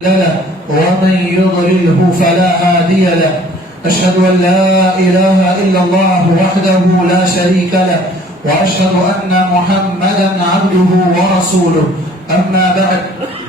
له ومن يضلله فلا هادي له. أشهد أن لا إله إلا الله وحده لا شريك له وأشهد أن محمدا عبده ورسوله. أما بعد،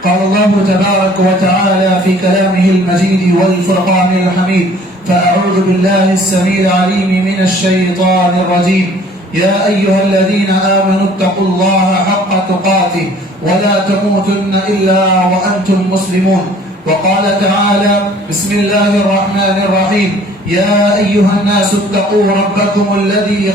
قال الله تبارك وتعالى في كلامه المجيد والفرقان الحميد: فأعوذ بالله السميع العليم من الشيطان الرجيم. يا أيها الذين آمنوا اتقوا الله حق تقاته ولا تموتن إلا وأنتم مسلمون. وقال تعالى: بسم الله الرحمن الرحيم: يا أيها الناس اتقوا ربكم الذي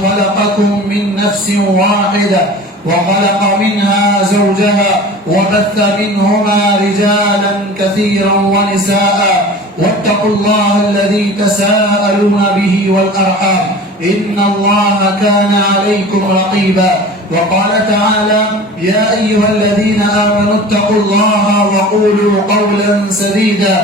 خلقكم من نفس واحدة وخلق منها زوجها وبث منهما رجالا كثيرا ونساء واتقوا الله الذي تساءلون به والأرحام إن الله كان عليكم رقيبا. وقال تعالى: يا أيها الذين آمنوا اتقوا الله وقولوا قولا سديدا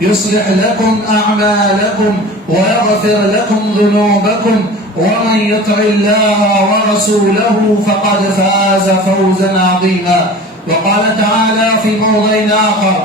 يصلح لكم أعمالكم ويغفر لكم ذنوبكم ومن يطع الله ورسوله فقد فاز فوزا عظيما. وقال تعالى في موضع آخر: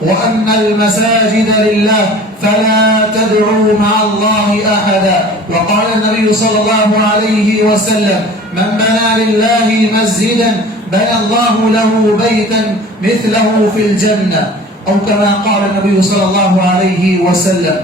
وأن المساجد لله فلا تدعوا مع الله أحدا. وقال النبي صلى الله عليه وسلم: من بنى لله مسجدا بنى الله له بيتا مثله في الجنة، أو كما قال النبي صلى الله عليه وسلم.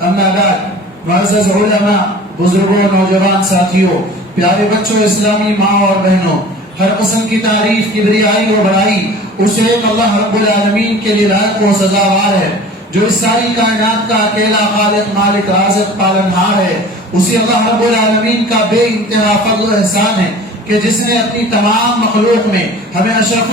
أما بعد، معزز علماء، بزرگوں، نوجوان ساتھیوں، پیارے بچوں، اسلامی ماں اور بہنوں، ہر قسم کی تعریف، کبریائی اور بڑائی اسے ایک اللہ رب العالمین کے لیے لائق و سزاوار ہے، جو اس ساری کائنات کا اکیلا خالق، مالک، رازق، پالنہار ہے. اسی اللہ رب العالمین کا بے انتہا فضل و احسان ہے کہ جس نے اپنی تمام مخلوق میں ہمیں اشرف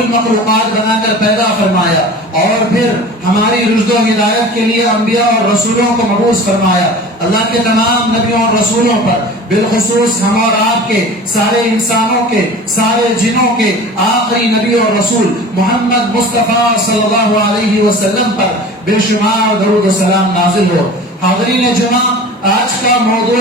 المخلوقات بنا کر پیدا فرمایا اور پھر ہماری رشد و ہدایت کے لیے انبیاء اور رسولوں کو مبعوث فرمایا. اللہ کے تمام نبیوں اور رسولوں پر، بالخصوص ہم اور آپ کے، سارے انسانوں کے، سارے جنوں کے آخری نبی اور رسول محمد مصطفیٰ صلی اللہ علیہ وسلم پر بے شمار درود و سلام نازل ہو. حاضرین جمعہ، آج کا موضوع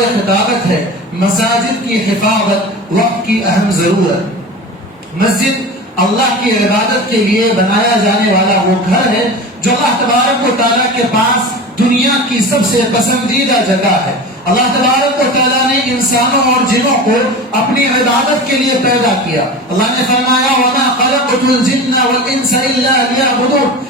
خطابت ہے مساجد کی حفاظت، وقت کی اہم ضرورت. مسجد اللہ کی عبادت کے لیے بنایا جانے والا وہ گھر ہے جو اللہ تبارک و تعالیٰ کے پاس دنیا کی سب سے پسندیدہ جگہ ہے. اللہ تبارک و تعالیٰ نے انسانوں اور جنوں کو اپنی عبادت کے لیے پیدا کیا. اللہ نے فرمایا: وَمَا خَلَقْتُ الْجِنَّ وَالْإِنسَ إِلَّا لِيَعْبُدُونِ.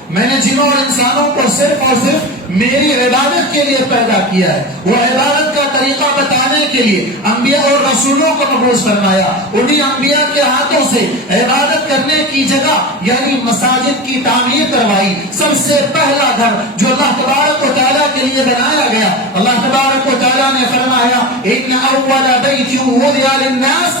میں نے جنوں اور انسانوں کو صرف اور صرف میری عبادت کے لیے پیدا کیا ہے. وہ عبادت کا طریقہ بتانے کے لیے انبیاء اور رسولوں کو مبعوث فرمایا. انہی انبیاء کے ہاتھوں سے عبادت کرنے کی جگہ یعنی مساجد کی تعمیر کروائی. سب سے پہلا گھر جو اللہ تبارک و تعالیٰ کے لیے بنایا گیا، اللہ تبارک و تعالیٰ نے فرمایا: ان اول بیت وضع للناس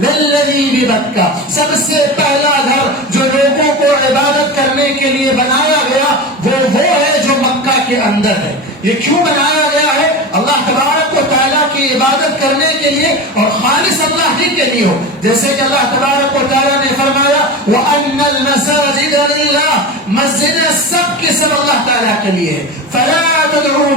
للذی ببکہ. سب سے پہلا گھر جو لوگوں کو عبادت کرنے کے لیے بنایا گیا وہ ہے جو مکہ کے اندر ہے. یہ کیوں بنایا گیا ہے؟ اللہ تبارک و تعالیٰ کی عبادت کرنے کے لیے اور خالص اللہ ہی کے لیے ہو. جیسے کہ اللہ تبارک و تعالیٰ نے فرمایا: وَأَنَّ الْمَسَاجِدَ لِلَّهِ. مسجدیں سب کے سب اللہ تعالیٰ کے لیے ہے. فَلَا تَدْعُوا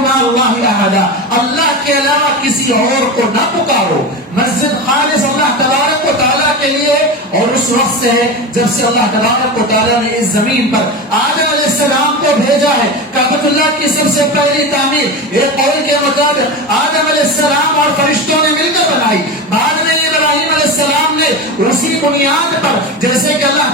مَعَ اللَّهِ أَحَدًا. اللہ کے علاوہ کسی اور کو نہ پکارو. مسجد خالص اللہ تبارک و تعالیٰ کے لیے اور اس وقت سے ہے جب سے اللہ تبارک و تعالیٰ نے اس زمین پر آدم علیہ السلام کو بھیجا ہے. کعبۃ اللہ کی سب سے پہلی تعمیر ایک قول کے مطابق آدم علیہ السلام اور فرشتوں نے مل کر بنائی. بعد میں ابراہیم علیہ السلام نے اسی بنیاد پر، جیسے کہ اللہ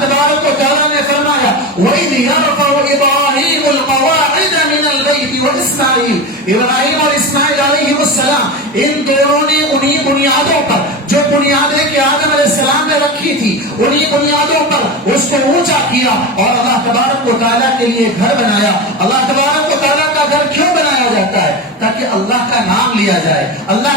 تبارک و تعالیٰ نے فرمایا: وَإِذْ يَرْفَعُ إِبْرَاهِيمُ الْقَوَاعِدَ مِنَ الْبَيْتِ وَإِسْمَاعِيلُ. ابراہیم اور اسماعیل علیہ السلام ان دونوں نے انہی بنیادوں پر جو بنیادیں کہ آدم علیہ السلام نے رکھی تھی، انہی بنیادوں پر اس کو اونچا کیا اور اللہ تبارک و تعالیٰ کے لیے گھر بنایا. اللہ تبارک و تعالیٰ کا گھر کیوں بنایا جاتا ہے؟ تاکہ اللہ کا نام لیا جائے، اللہ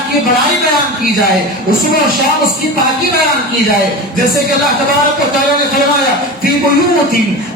کی بڑائی بیان کی جائے، صبح و شام اس کی پاکی بیان کی جائے. جیسے کہ اللہ تبارک و تعالیٰ نے فرمایا: فی بیوت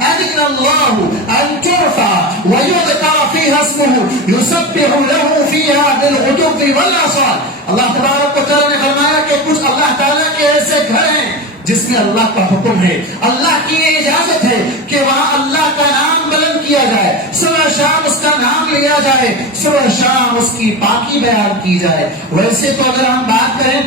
اذن اللہ ان ترفع ویذکر فیہا اسمہ یسبح لہ فیہا بالغدو والآصال. اللہ تبارک و تعالیٰ نے فرمایا کہ کچھ اللہ تعالیٰ کے ایسے گھر ہیں جس میں اللہ کا حکم ہے، اللہ کی یہ اجازت ہے کہ وہاں اللہ کا نام بلند کیا جائے، صبح شام اس کا نام لیا جائے، صبح شام اس کی پاکی بیان کی جائے. ویسے تو اگر ہم بات کریں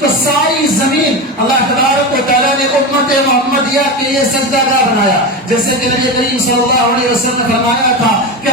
تو ساری زمین اللہ تبارک و تعالیٰ نے امت محمدیہ کے لیے سجدہ گاہ بنایا. جیسے کہ نبی کریم صلی اللہ علیہ وسلم نے فرمایا تھا کہ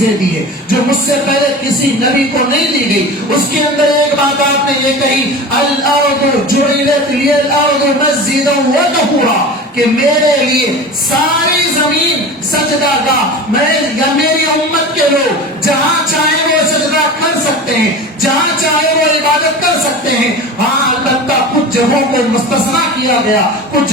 چیزیں دی ہے جو مجھ سے پہلے کسی نبی کو نہیں دی گئی. اس کے اندر ایک بات آپ نے یہ کہی الارض جعلت لی الارض مسجدا وطہورا کہ میرے لیے ساری زمین سجدہ گاہ. میں یا میری امت کے لوگ جہاں چاہے وہ سجدہ کر سکتے ہیں, جہاں چاہے وہ عبادت کر سکتے ہیں. ہاں البتہ کچھ جگہوں کو مستثنا کیا گیا, کچھ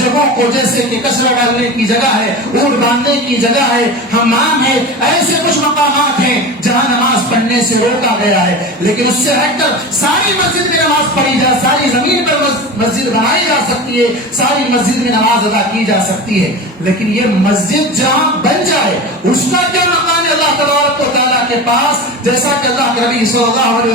جگہوں کو جیسے کہ کچرا ڈالنے کی جگہ ہے, اونٹ باندھنے کی جگہ ہے, حمام ہے, ایسے کچھ مقامات ہیں جہاں نماز پڑھنے سے روکا گیا ہے. لیکن اس سے ہٹ کر ساری مسجد میں نماز پڑھی جا, ساری زمین پر مسجد بنائی جا سکتی ہے, ساری مسجد میں نماز ادا کی جا سکتی ہے. لیکن یہ مسجد جہاں بن جائے اس کا کیا مقام ہے اللہ تبارک و تعالیٰ کے پاس؟ جیسا کہ اللہ کے نبی صلی اللہ علیہ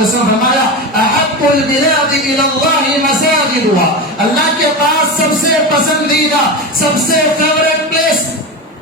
وسلم فرمایا احب البلاد الی اللہ مساجدها, اللہ کے پاس سب سے پسندیدہ, سب سے فیوریٹ پلیس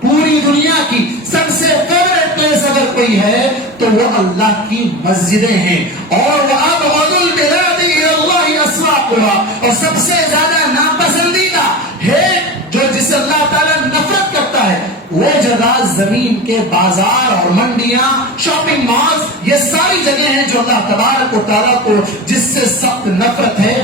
پوری دنیا کی سب سے فیوریٹ پلیس اگر کوئی ہے تو وہ اللہ کی مسجدیں ہیں. اور وابغض البلاد الی اللہ اسواقها, اور سب سے زیادہ ناپسندیدہ ہے جو جسے اللہ تعالیٰ نفرت کرتا ہے وہ جگہ زمین کے بازار اور منڈیاں, شاپنگ مالز, یہ ساری جگہیں ہیں جو اللہ تبارک و تعالیٰ کو جس سے سخت نفرت ہے,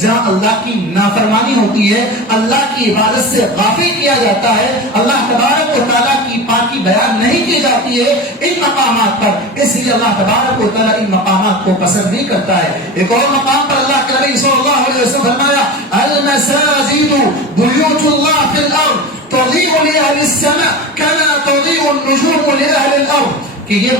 جہاں اللہ کی نافرمانی ہوتی ہے, اللہ کی عبادت سے غافل کیا جاتا ہے, اللہ تبارک و تعالیٰ کی پاکی بیان نہیں کی جاتی ہے ان مقامات پر. اس لیے اللہ تبارک و تعالیٰ ان مقامات کو پسند نہیں کرتا ہے. ایک اور مقام پر اللہ کے نبی صلی اللہ علیہ وسلم فرمایا المساجد بیوت اللہ فی الارض تضیء لأہل السماء كما تضیء النجوم لأہل الارض, کہ یہ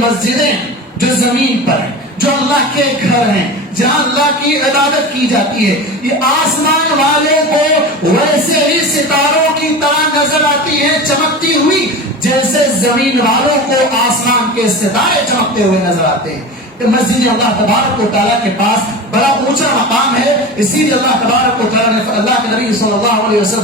مسجدیں جو زمین پر ہیں, جو اللہ کے گھر ہیں, جہاں اللہ کی عبادت کی جاتی ہے, یہ آسمان والوں کو ویسے ہی ستاروں کی طرح نظر آتی ہیں چمکتی ہوئی جیسے زمین والوں کو آسمان کے ستارے چمکتے ہوئے نظر آتے ہیں. مسجد اللہ تبارک و تعالیٰ کے پاس بڑا اونچا مقام ہے. اسی لیے اللہ تبارک و تعالیٰ نے اللہ کے نبی صلی اللہ علیہ وسلم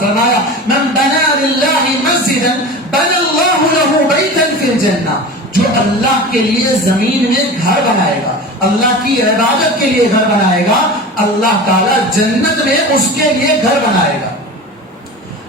فرمایا من بنا للہ مسجدا بنى اللہ له بیتا فی الجنہ, جو اللہ کے لیے زمین میں گھر بنائے گا, اللہ کی عبادت کے لیے گھر بنائے گا, اللہ تعالیٰ جنت میں اس کے لیے گھر بنائے گا.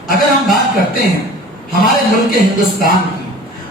اگر ہم بات کرتے ہیں ہمارے ملک ہندوستان کی,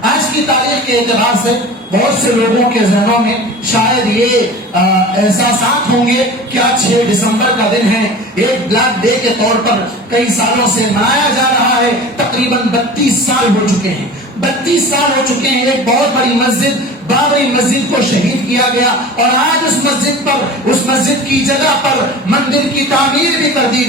آج کی تاریخ کے اعتبار سے بہت سے لوگوں کے ذہنوں میں شاید یہ احساسات ہوں گے کہ آج 6 دسمبر کا دن ہے, ایک بلیک ڈے کے طور پر کئی سالوں سے منایا جا رہا ہے. تقریباً 32 سال ہو چکے ہیں, 32 سال ہو چکے ہیں. ایک بہت بڑی مسجد بابری مسجد کو شہید کیا گیا, اور آج اس مسجد پر, اس مسجد کی جگہ پر مندر کی تعمیر بھی کر دی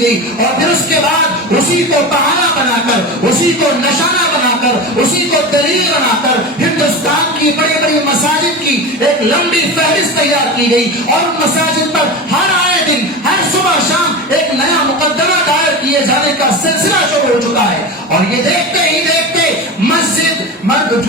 گئی, اور پھر اس کے بعد اسی کو بہانہ بنا کر, اسی کو نشانہ بنا کر, اسی کو دلیل بنا کر ہندوستان کی بڑی بڑی مساجد کی ایک لمبی فہرست تیار کی گئی, اور مساجد پر ہر آئے دن, ہر صبح شام ایک نیا مقدمہ دائر کیے جانے کا سلسلہ شروع ہو چکا ہے. اور یہ دیکھتے ہی دیکھتے مسجد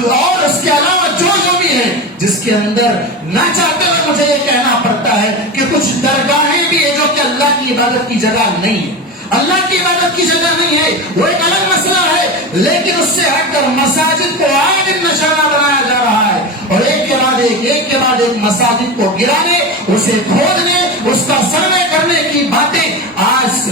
اور اس کے علاوہ جو بھی ہے, جس کے اندر نہ چاہتے ہوئے مجھے یہ کہنا پڑتا ہے کہ کچھ درگاہیں بھی ہیں جو کہ اللہ کی عبادت کی جگہ نہیں ہے, اللہ کی عبادت کی جگہ نہیں ہے, وہ ایک الگ مسئلہ ہے. لیکن اس سے ہٹ کر مساجد کو آئے دن نشانہ بنایا جا رہا ہے, اور ایک کے بعد ایک مساجد کو گرانے, اسے کھودنے, اس کا سروے کرنے کی باتیں آج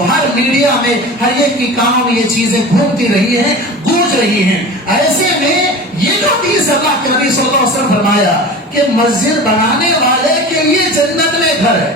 ہر میڈیا میں, ہر ایک کی کانوں میں یہ چیزیں گھومتی رہی ہیں, گونج رہی ہیں. ایسے میں یہ جو چیز اللہ کے نبی صلی اللہ علیہ وسلم فرمایا کہ مسجد بنانے والے کے لیے جنت میں گھر ہے,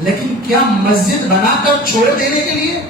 لیکن کیا مسجد بنا کر چھوڑ دینے کے لیے,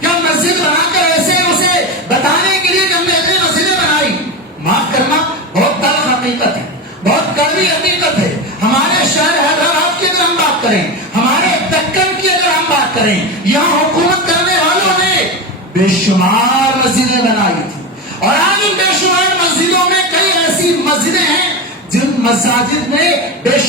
کیا مسجد بنا کر ایسے اسے بتانے کے لیے کہ ہم نے اتنی مسجدیں بنائی؟ معاف کرنا, بہت تلخ حقیقت ہے, بہت کڑوی حقیقت ہے. ہمارے شہر حیدرآباد کی اگر ہم بات کریں, ہمارے دکن کی اگر ہم بات کریں, یہاں حکومت کرنے والوں نے بے شمار مسجدیں بنائی تھی, اور آج ان بے شمار مسجدوں میں کئی ایسی مسجدیں ہیں جن مساجد میں بے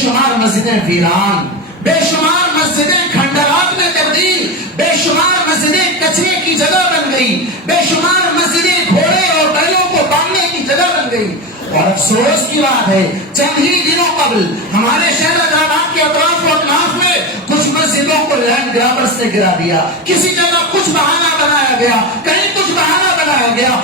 شمار مسجدیں ویران, بے شمار مسجدیں کھنڈرات میں تبدیل, بے شمار مسجدیں کچرے کی جگہ بن گئی, بے شمار مسجدیں گھوڑے اور بیلوں کو باندھنے کی جگہ بن گئی. اور افسوس کی بات ہے چند ہی دنوں قبل ہمارے شہر حیدرآباد کے اطراف و اطراف میں کچھ مسجدوں کو لینڈ گرابرز نے گرا دیا, کسی جگہ کچھ بہانہ بنایا گیا, کہیں کچھ بہانہ بنایا گیا.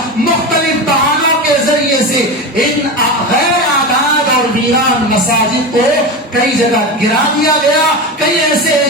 مختلف بہانوں کے ذریعے سے ان غیر آباد اور ویران مساجد کو کئی جگہ گرا دیا گیا. کئی ایسے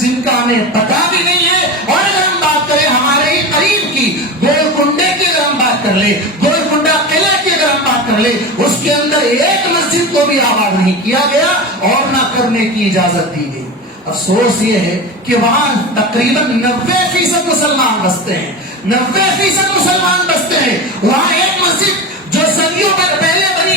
جن کا ہمیں پتہ بھی نہیں ہے. اور اگر ہم بات کریں ہمارے ہی قریب کی گولکنڈے کی, اگر ہم بات کر لیں گولکنڈہ قلعہ کی, اگر ہم بات کر لے، اس کے اندر ایک مسجد کو بھی آباد نہیں کیا گیا اور نہ کرنے کی اجازت دی گئی۔ افسوس یہ ہے کہ وہاں تقریباً 90% مسلمان بستے ہیں، 90% مسلمان بستے ہیں۔ وہاں ایک مسجد جو صدیوں پہلے بنی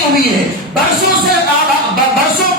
ہوئی ہے، برسوں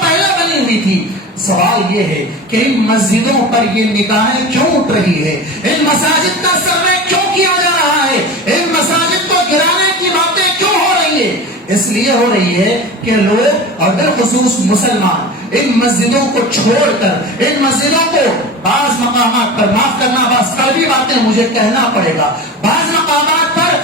پہلے بنی ہوئی تھی۔ سوال یہ ہے کہ ان مسجدوں پر یہ نگاہیں کیوں اٹھ رہی ہے؟ ان مساجد کا سروے کیوں کیا جا رہا ہے؟ ان مساجد کو گرانے کی باتیں کیوں ہو رہی ہے؟ اس لیے ہو رہی ہے کہ لوگ اور بالخصوص مسلمان ان مسجدوں کو چھوڑ کر، ان مسجدوں کو بعض مقامات پر، معاف کرنا بعض کڑوی باتیں مجھے کہنا پڑے گا، بعض مقامات پر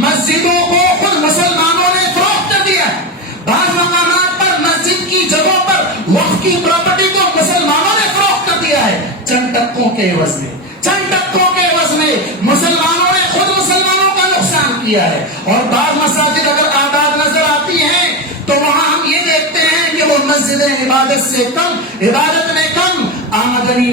مسجدوں کو خود مسلمانوں نے فروخت کر دیا ہے۔ بعض مقامات پر مسجد کی جگہوں پر وقف کی پراپرٹی کو مسلمانوں نے فروخت کر دیا ہے چند ٹکوں کے عوض میں، چند ٹکوں کے عوض میں مسلمانوں نے خود مسلمانوں کا نقصان کیا ہے۔ اور بعض مساجد اگر آباد نظر آتی ہیں تو وہاں ہم یہ دیکھتے ہیں کہ وہ مسجدیں عبادت سے کم، عبادت میں کم، آمدنی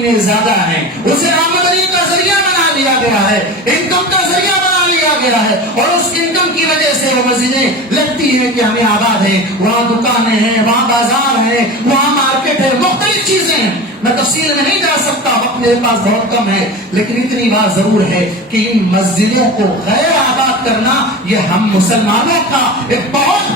میں زیادہ ہیں۔ اسے آمدنی کا ذریعہ بنا لیا گیا ہے، انکم کا ذریعہ بنا لیا گیا ہے، اور اس انکم کی وجہ سے وہ مسجدیں لگتی ہیں کہ ہمیں آباد ہے، وہاں دکانیں ہیں، وہاں بازار ہے، وہاں مارکیٹ ہے، مختلف چیزیں ہیں۔ میں تفصیل میں نہیں جا سکتا، وقت میرے پاس بہت کم ہے، لیکن اتنی بات ضرور ہے کہ ان مسجدوں کو غیر آباد کرنا یہ ہم مسلمانوں کا ایک بہت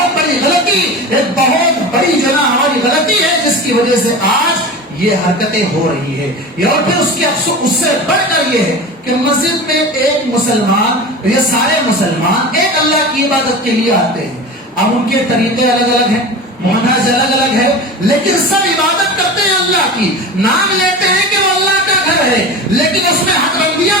بڑی غلطی، ایک بہت بڑی جو نا ہماری غلطی ہے، جس کی وجہ سے آج یہ حرکتیں ہو رہی ہے۔ اور پھر اس سے بڑھ کر یہ ہے کہ مسجد میں ایک مسلمان، یہ سارے مسلمان ایک اللہ کی عبادت کے لیے آتے ہیں۔ اب ان کے طریقے الگ الگ ہیں، منہج الگ الگ ہے، لیکن سب عبادت کرتے ہیں اللہ کی، نام لیتے ہیں کہ وہ اللہ کا گھر ہے، لیکن اس میں حد بندیاں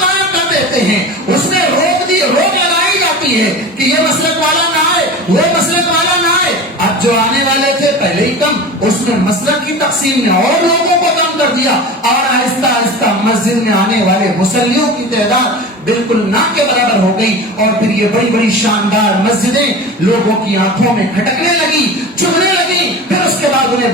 قائم کر دیتے ہیں، اس میں روک لگائی جاتی ہے کہ یہ مسلک والا نہ آئے، وہ مسلک والا نہ آئے۔ اب جو آنے والے تھے پہلے ہی کم، اس میں مسلک کی تقسیم نے اور لوگوں کو کم کر دیا، اور آہستہ آہستہ مسجد میں آنے والے مصلیوں کی تعداد بالکل نہ کے برابر ہو گئی، اور پھر یہ بڑی بڑی شاندار مسجدیں لوگوں کی آنکھوں میں کھٹکنے لگی، چبھنے لگی۔ پھر اس کے بعد انہیں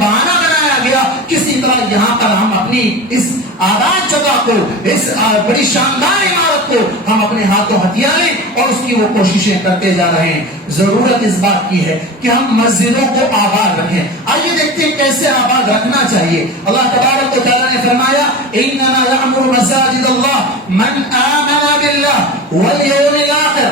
بہانہ بنایا گیا کسی طرح یہاں پر ہم اپنی اس آباد جگہ کو، اس بڑی شاندار عمارت کو ہم اپنے ہاتھوں ہتھیا لیں، اور اس کی وہ کوششیں کرتے جا رہے ہیں۔ ضرورت اس بات کی ہے کہ ہم مسجدوں کو آباد رکھیں۔ آئیے دیکھتے ہیں کیسے آباد رکھنا چاہیے۔ اللہ تبارک و تعالیٰ نے فرمایا انما یعمر مساجد اللہ من آمن بالله واليوم الآخر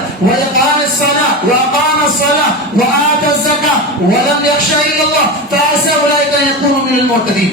وإقام الصلاة وأقام الصلاة وآتى الزكاة ولم يخش إلا الله فعسى أولئك أن يكونوا من المهتدين۔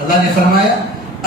اللہ نے فرمایا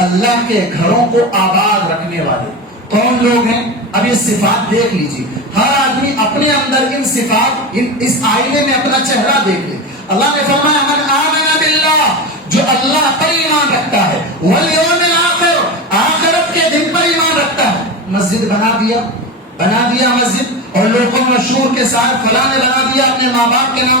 اللہ کے گھروں کو آباد رکھنے والے کون لوگ ہیں؟ اب یہ صفات دیکھ لیجیے، ہر آدمی اپنے اندر ان صفات، اس آئینے میں اپنا چہرہ دیکھ لے۔ اللہ نے فرمایا من آمن باللہ، جو اللہ پر ایمان رکھتا ہے، والیوم الآخر، آخرت کے دن پر ایمان رکھتا ہے۔ مسجد بنا دیا مسجد، اور لوگوں مشہور کے ساتھ فلاں نے بنا دیا، اپنے ماں باپ کے نام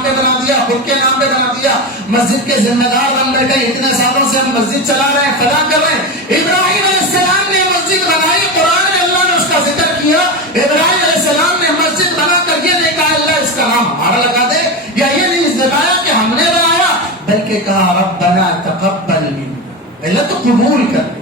پہ بنا دیا، خود کے نام پہ بنا دیا، مسجد کے ذمہ دار بن بیٹھے، اتنے سالوں سے ہم مسجد چلا رہے ہیں، فلاں کر رہے ہیں۔ ابراہیم علیہ السلام نے مسجد بنائی، قرآن میں اللہ نے اس کا ذکر کیا۔ ابراہیم علیہ السلام نے مسجد بنا کر یہ نہیں کہا اللہ اس کا نام ہمارا لگا دے، یا یہ نہیں بتایا کہ ہم نے بنایا، بلکہ کہا ربنا تقبل منا، اللہ تو قبول کر لے،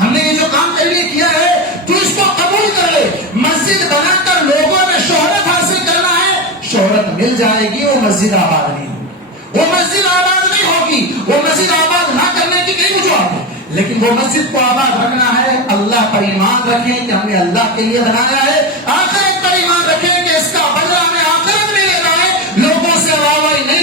ہم نے یہ جو کام تیرے لیے کیا ہے تو اس کو قبول کر لے۔ مسجد بنا کر لوگوں میں شہرت حاصل کرنا ہے، شہرت مل جائے گی، وہ مسجد آباد نہیں ہوگی، وہ مسجد آباد نہیں ہوگی، وہ مسجد آباد نہ کرنے کی کئی وجوہات ہے، لیکن وہ مسجد کو آباد رکھنا ہے۔ اللہ پر ایمان رکھیں کہ ہم نے اللہ کے لیے بنایا ہے، آخرت پر ایمان رکھیں کہ اس کا بدلہ ہمیں آخرت میں لینا ہے، لوگوں سے واہواہی نہیں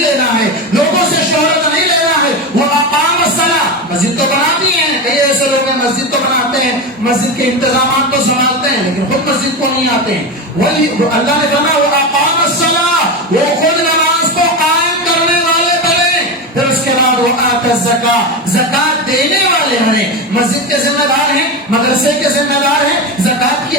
لینا ہے، لوگوں سے شہرت نہیں لینا ہے۔ وہ اقام الصلاۃ، مسجد تو بنا دی ہے، کئی ایسے لوگ ہیں مسجد تو بناتے ہیں، مسجد کے انتظامات تو سنبھالتے ہیں، لیکن خود مسجد کو نہیں آتے ہیں۔ وہی اللہ نے فرمایا وہ اقام الصلاۃ، وہ خود نماز کو قائم کرنے والے بنے، پھر اس کے بعد وہ آتا الزکاۃ، زکات دینے والے بنے۔ مسجد کے ذمہ دار ہیں، مدرسے کے ذمہ دار ہیں، زکات کی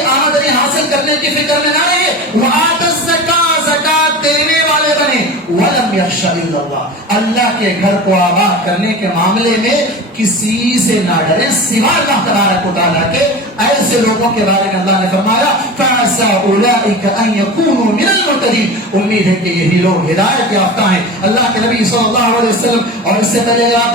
آمدنی حاصل کرنے کی فکر میں نہ رہے، وہ آتا الزکاۃ، زکات دینے والے بنے۔ ولم یخش الا اللہ، اللہ کے گھر کو آباد کرنے کے معاملے میں کسی سے نہ ڈریں سوا اللہ تبارک و تعالیٰ کے۔ ایسے لوگوں کے بارے میں اللہ نے فرمایا فَعَسَىٰ أُولَٰئِكَ أَن يَكُونُوا مِنَ الْمُهْتَدِينَ، امید ہے کہ یہی لوگ ہدایت یافتہ ہیں۔ اللہ کے نبی صلی اللہ علیہ وسلم، اور اس سے پہلے آپ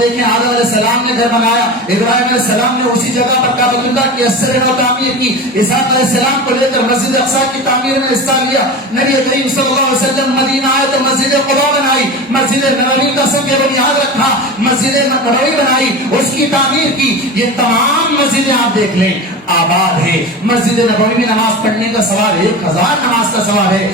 دیکھیں آدم علیہ السلام نے گھر بنایا، ابراہیم علیہ السلام نے اسی جگہ پر کعبۃ اللہ کی 80 نو تعمیر کی، اسحاق علیہ السلام کو لے کر مسجد اقصیٰ کی تعمیر میں حصہ لیا، نبی کریم صلی اللہ علیہ وسلم مدینہ آئے تو مسجد قباء بنائی، مسجد نبوی کا سنگ بنیاد رکھا، مسجد نبوی بنائی، اس کی تعمیر کی۔ یہ تمام مسجدیں آپ دیکھ لیں آباد ہے۔ مسجد نبوی میں نماز پڑھنے کا ثواب 1000 نماز کا ثواب ہے،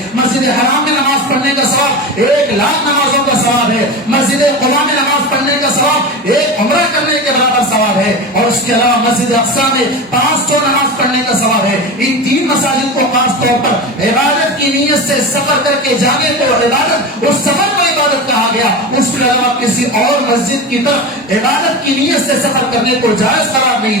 مسجد حرام میں نماز پڑھنے کا ثواب 1,00,000 نمازوں کا ثواب ہے، مسجد قباء میں نماز پڑھنے کا ثواب 1 عمرہ کرنے کے برابر ثواب ہے، اور اس کے علاوہ مسجد اقصیٰ میں 500 نماز پڑھنے کا ثواب ہے۔ ان 3 مساجد کو خاص طور پر عبادت کی نیت سے سفر کر کے جانے کو عبادت، اس سفر کو عبادت کہا گیا۔ اس کے علاوہ کسی اور مسجد کی طرف عبادت کی نیت سے سفر کرنے کو جائز قرار نہیں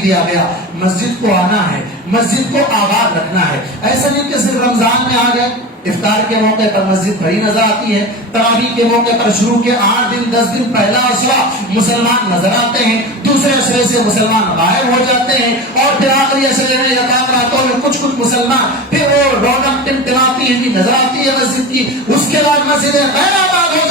دیا گیا۔ مسجد کو آنا ہے، مسجد کو آباد رکھنا ہے۔ ایسا نہیں کہ صرف رمضان میں آ گئے، افطار کے موقع پر مسجد بھری نظر آتی ہے، تراویح کے موقع پر شروع کے 8 دن 10 دن پہلا عشرہ مسلمان نظر آتے ہیں، دوسرے عشرے سے مسلمان غائب ہو جاتے ہیں، اور پھر آخری عشرے میں یا راتوں میں کچھ مسلمان پھر وہ رونق ٹمٹماتی ہوئی نظر آتی ہے مسجد کی، اس کے بعد مسجدیں غیر آباد ہو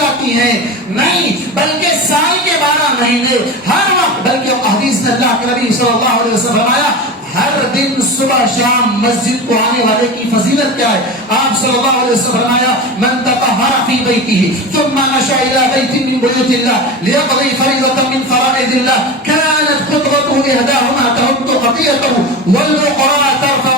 جاتی ہیں۔ نہیں، بلکہ سال کے 12 مہینے ہر وقت، بلکہ حدیث میں اللہ کے نبی صلی اللہ علیہ وسلم فرمایا ہر دن صبح شام مسجد کو آنے والے کی فضیلت کیا ہے؟ آپ صلی اللہ علیہ وسلم فرمایا من تطہر فی بیتہ ثم مشى الى بیت من بیوت اللہ لیقضی فریضۃ من فرائض اللہ كانت خطوته احداهما ترد خطیئته والأخرى ترفع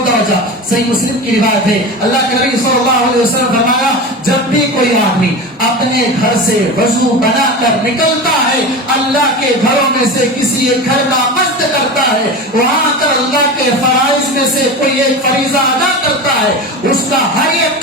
درجہ۔ صحیح مسلم کی روایت ہے، اللہ کے نبی صلی اللہ علیہ وسلم فرمایا جب بھی کوئی آدمی اپنے گھر سے وضو بنا کر نکلتا ہے، اللہ کے گھروں میں سے کسی ایک گھر کا قصد کرتا ہے، وہاں کر اللہ کے فرائض میں سے کوئی ایک فریضہ ادا کرتا ہے، اس کا ہر ایک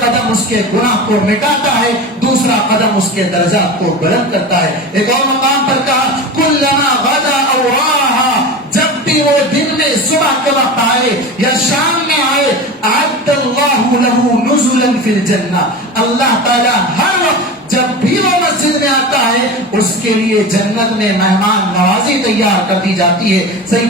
قدم اس کے گناہ کو مٹاتا ہے، دوسرا قدم اس کے درجات کو بلند کرتا ہے۔ ایک اور مقام پر کہا کلما غدا او راہا، جب بھی وہ دن میں صبح کے وقت آئے یا شام میں آئے، اعد اللہ له نزلا فی الجنہ، اللہ تعالی ہر وقت جب بھی وہ مسجد میں آتا ہے اس کے لیے جنت میں مہمان نوازی تیار کر دی جاتی ہے۔ صحیح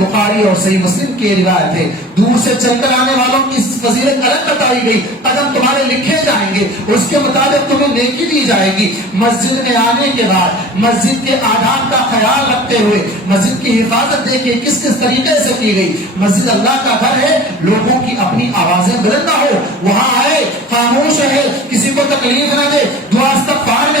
بخاری اور صحیح مسلم کی روایت ہے۔ دور سے چل کر آنے والوں کی فضیلت الگ بتائی گئی، قدم تمہارے لکھے جائیں گے، اس کے مطابق تمہیں نیکی دی جائے گی۔ مسجد میں آنے کے بعد مسجد کے آداب کا خیال رکھتے ہوئے مسجد کی حفاظت دیکھیے کس کس طریقے سے کی گئی۔ مسجد اللہ کا گھر ہے، لوگوں کی اپنی آوازیں بلند نہ ہو، وہاں آئے خاموش رہے، کسی کو تکلیف نہ دے، دعا استغفار میں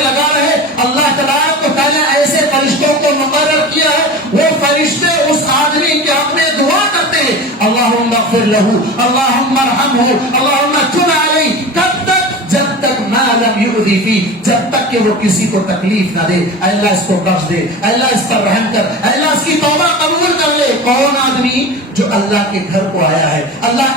لگا رہے۔ اللہ تبارک و تعالیٰ ایسے فرشتوں کو مقرر کیا ہے، وہ فرشتے اس آدمی کے حق میں دعا کرتے ہیں اللہم اغفر لہو، اللہم ارحمہ، اللہم تب علیہ۔ کب تک؟ جب تک ما لم یؤذی فی، جب تک کہ وہ کسی کو تکلیف نہ دے۔ اے اللہ اس کو بخش دے، اے اللہ اس پر رحم کر، اے اللہ اس کی توبہ قبول کر لے۔ کون آدمی؟ جو اللہ کے گھر کو آیا ہے، اللہ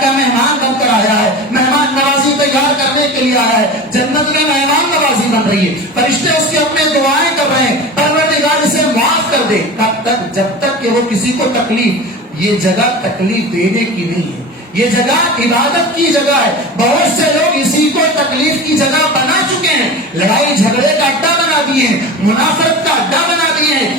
کا مہمان بن کر آیا ہے، مہمان نوازی تیار کرنے کے لیے آیا ہے، جنت میں مہمان نوازی بن رہی ہے، فرشتے اس کے اپنے دعائیں کر رہے ہیں، پروردگار اسے معاف کر دے۔ کب تک؟ جب تک کہ وہ کسی کو تکلیف، یہ جگہ تکلیف دینے کی نہیں ہے، یہ جگہ عبادت کی جگہ ہے۔ بہت سے لوگ اسی کو تکلیف کی جگہ بنا چکے ہیں، لڑائی جھگڑے کا اڈا بنا دیے ہیں، منافرت کا اڈا بنا دیے ہیں،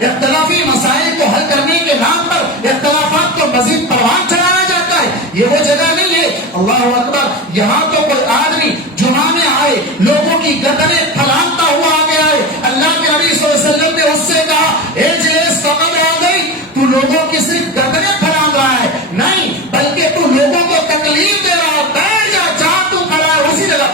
اختلافی مسائل کو حل کرنے کے نام پر اختلافات کو مزید پروان چڑھایا جاتا ہے۔ یہ وہ جگہ نہیں ہے۔ اللہ اکبر، یہاں تو کوئی آدمی جمعہ میں آئے لوگوں کی گردنیں پھلانگتا ہوا آ گیا ہے، اللہ کے نبی صلی اللہ علیہ وسلم نے اس سے کہا اجلس فقد آ گئی، تو لوگوں کی صرف گردنیں پھلانگ رہا ہے، نہیں بلکہ تو لوگوں کو تکلیف دے رہا ہے۔ بیٹھ جا، جہاں تو کھڑا ہے اسی جگہ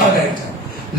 پر بیٹھ جا۔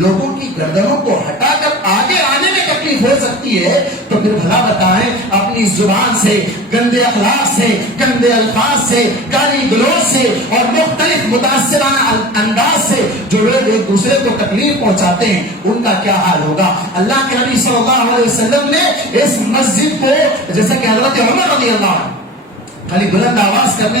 لوگوں کی گردنوں کو ہٹا کر آگے آنے میں تکلیف ہو سکتی ہے تو پھر بھلا بتائیں اپنی زبان سے، گندے اخلاق سے، گندے الفاظ سے، گالی گلوچ سے اور مختلف متاثرانہ انداز سے جو لوگ ایک دوسرے کو تکلیف پہنچاتے ہیں ان کا کیا حال ہوگا۔ اللہ کے نبی صلی اللہ علیہ وسلم نے اس مسجد کو، جیسا کہ حضرت عمر رضی اللہ عنہ خالی بلند آواز کرنے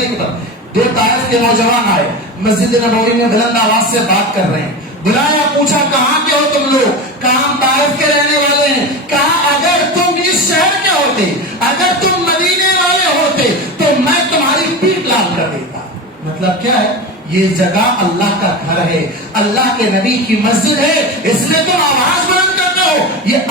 کے بعد 2 طائف کے نوجوان آئے، مسجد نبوی میں بلند آواز سے بات کر رہے ہیں، بلایا، پوچھا کہاں کے ہو تم لوگ؟ کہا ہم طائف کے رہنے والے ہیں۔ کہا اگر تم اس شہر کے ہوتے، اگر تم مدینے والے ہوتے تو میں تمہاری پیٹھ لال کر دیتا۔ مطلب کیا ہے؟ یہ جگہ اللہ کا گھر ہے، اللہ کے نبی کی مسجد ہے، اس میں تم آواز بلند کرتے ہو، یہ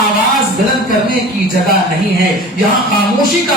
آواز بلند کرنے کی جگہ نہیں ہے، یہاں خاموشی کا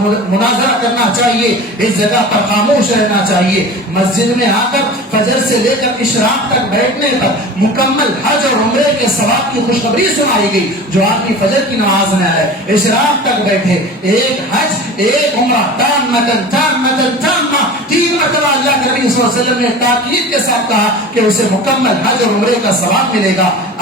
مناظرہ کرنا چاہیے، اس جگہ پر خاموش رہنا چاہیے۔ مسجد میں آ کر فجر سے لے کر اشراق تک بیٹھنے پر مکمل حج اور عمرے کے ثواب کی خوشخبری سنائی گئی۔ جو آپ کی فجر کی نماز میں آئے، اشراق تک بیٹھے، ایک حج ایک عمرہ، تامۃ تامۃ تامہ، 3 مرتبہ اللہ کے نبی صلی اللہ علیہ وسلم نے تاکید کے ساتھ کہا کہ اسے مکمل حج اور عمرے کا ثواب ملے گا۔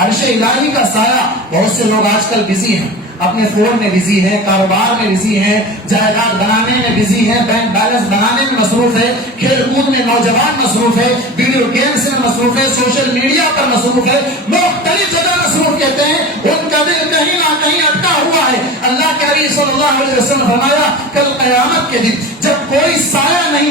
عرش الہی کا سایہ۔ بہت سے لوگ آج کل بزی ہیں، اپنے فون میں بزی ہے، کاروبار میں بزی ہے، جائیداد بنانے میں بزی ہے، بینک بیلنس بنانے میں مصروف ہے، کھیل کود میں نوجوان مصروف ہے، ویڈیو گیمز میں مصروف ہے، سوشل میڈیا پر مصروف ہے، مختلف جگہ مصروف کہتے ہیں، ان کا دل کہیں نہ کہیں اٹکا ہوا ہے۔ اللہ کے نبی صلی اللہ علیہ وسلم فرمایا کل قیامت کے دن جب کوئی سایہ نہیں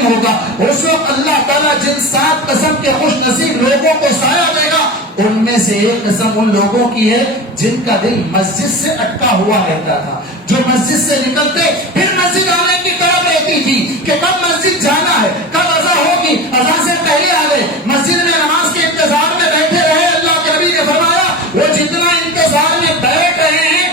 ہوگا، اس وقت اللہ تعالیٰ جن 7 قسم کے خوش نصیب لوگوں کو سایہ دے گا، ان میں سے ایک قسم ان لوگوں کی ہے جن کا دل مسجد سے اٹکا ہوا رہتا تھا، جو مسجد سے نکلتے پھر مسجد آنے کی طرف رہتی تھی کہ کب مسجد جانا ہے، کب اذان ہوگی، اذان سے پہلے آ گئے، مسجد میں نماز کے انتظار میں بیٹھے رہے۔ اللہ کے نبی نے فرمایا وہ جتنا انتظار میں بیٹھ رہے ہیں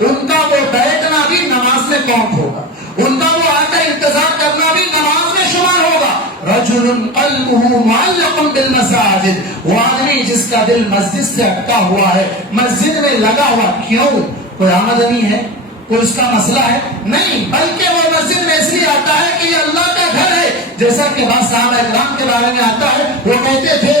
ان کا وہ بیٹھنا بھی نماز میں کاؤنٹ ہوگا، ان کا وہ آ کر انتظار کرنا بھی نماز میں شمار ہوگا۔ رجل قلبه معلق بالمساجد، وہ آدمی جس کا دل مسجد سے اٹکا ہوا ہے، مسجد میں لگا ہوا، کیوں؟ کوئی آمدنی ہے، کوئی اس کا مسئلہ ہے؟ نہیں، بلکہ وہ مسجد میں اس لیے آتا ہے کہ یہ اللہ کا گھر ہے۔ جیسا کہ بعض صحابہ اکرام کے بارے میں آتا ہے، وہ کہتے تھے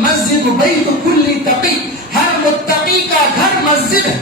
مسجد بیت کل تقی، ہر متقی کا گھر مسجد ہے۔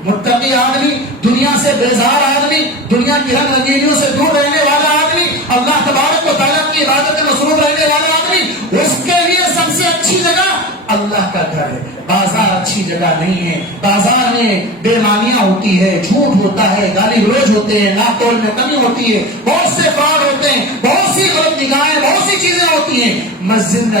متقی آدمی، دنیا سے بیزار آدمی، دنیا کی رنگ رنگینیوں سے دور رہنے والا آدمی، اللہ تبارک و تعالیٰ کی عبادت میں مصروف رہنے والا آدمی، اس کے لیے سب سے اچھی جگہ اللہ کا گھر ہے۔ بازار اچھی جگہ نہیں ہے، بازار میں بے ایمانیاں ہوتی ہے، جھوٹ ہوتا ہے، گالی گلوچ ہوتے ہیں، ناپ تول میں کمی ہوتی ہے، بہت سے فراڈ ہوتے ہیں، بہت سی غلط نگاہیں، بہت سی چیزیں ہوتی ہیں۔ مسجد میں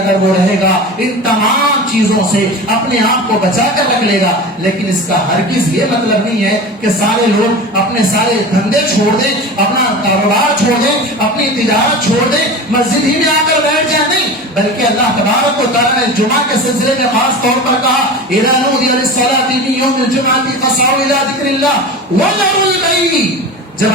اگر وہ رہے گا ان تمام چیزوں سے اپنے آپ کو بچا کر رکھ لے گا، لیکن اس کا ہرگز یہ مطلب نہیں ہے کہ سارے لوگ اپنے سارے دھندے چھوڑ دیں، اپنا کاروبار چھوڑ دیں، اپنی تجارت چھوڑ دیں، مسجد ہی میں آ کر بیٹھ جائیں۔ نہیں، بلکہ اللہ تبارک و تعالیٰ نے جمعہ کے سلسلے میں خاص طور پر کہا اِذَا نُودِيَ لِلصَّلَاةِ مِن يَوْمِ الْجُمْعَةِ فَاسْعَوْا إِلَىٰ ذِكْرِ اللَّهِ وَذَرُوا الْبَيْعَ، جب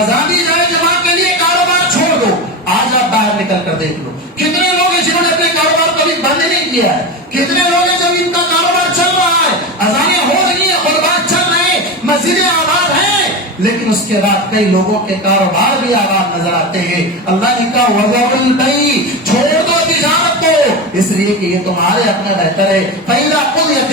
اذان دی جائے جمعہ کے لیے کاروبار چھوڑ دو۔ آج آپ باہر نکل کر دیکھ لو کتنے لوگ ہیں جنہوں نے اپنے کاروبار کو بھی بند نہیں کیا ہے، کتنے لوگ ہیں جب ان کا کاروبار چل رہا ہے، اذانیں ہو رہی ہیں، خطبات چل رہے ہیں، مسجدیں آباد ہیں، لیکن اس کے بعد کئی لوگوں کے کاروبار بھی آباد نظر آتے ہیں۔ اللہ نے کہا وَذَرُوا الْبَيْعَ، چھوڑ دو تجارت کو، اس لیے کہ یہ تمہارے اپنا بہتر ہے۔ فَإِذَا قُضِيَتِ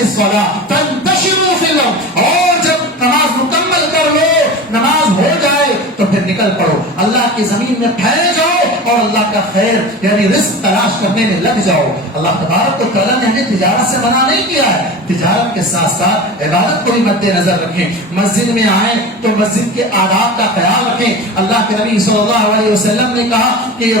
الصَّلَاةُ فَانتَشِرُوا فِي الْأَرْضِ، اور جب نماز مکمل کر لو، نماز ہو جائے تو پھر نکل پڑو، اللہ کی زمین میں پھیل جاؤ اور اللہ کا خیر یعنی رزق تلاش کرنے میں لگ جاؤ۔ اللہ تبارک و تعالیٰ نے ہمیں تجارت سے منع نہیں کیا ہے، تجارت کے ساتھ ساتھ عبادت کو بھی مد نظر رکھیں۔ مسجد میں آئیں تو مسجد کے آداب کا خیال رکھیں۔ اللہ کے نبی صلی اللہ علیہ وسلم نے کہا کہ یہ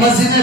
مسجدیں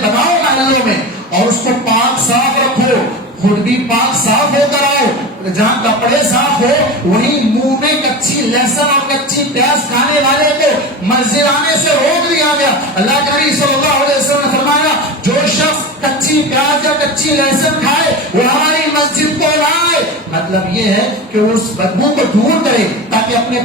بناؤ محلوں میں اور اس کو پاک صاف رکھو، خود بھی پاک صاف ہو کر آؤ، جہاں کپڑے صاف ہو وہیں منہ میں کچی لہسن اور کچی پیاز کھانے والے کو مسجد آنے سے روک دیا گیا۔ اللہ کے نبی صلی اللہ علیہ وسلم نے فرمایا جو شخص کچی پیاز یا کچی لہسن کھائے وہ ہماری مسجد کو نہ آئے۔ مطلب یہ ہے کہ وہ اس بدبو کو دور کرے تاکہ اپنے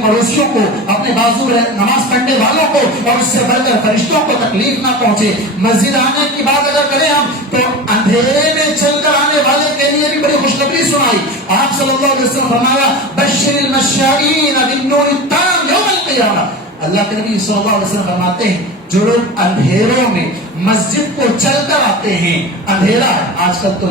پڑوسیوں کو، اپنے بازو نماز پڑھنے والوں کو اور اس سے بڑھ کر فرشتوں کو تکلیف نہ پہنچے۔ مسجد آنے کی بات اگر کریں ہم تو اندھیرے میں چل کر آنے والے کے لیے بھی بڑی خوشخبری سنائی۔ آپ صلی اللہ علیہ وسلم فرمایا بشر المشائین بالنور التام یوم القیامہ۔ اللہ کے نبی صلی اللہ علیہ وسلم فرماتے ہیں جو لوگ اندھیروں میں مسجد کو چل کر آتے ہیں، اندھیرا ہے، آج کل تو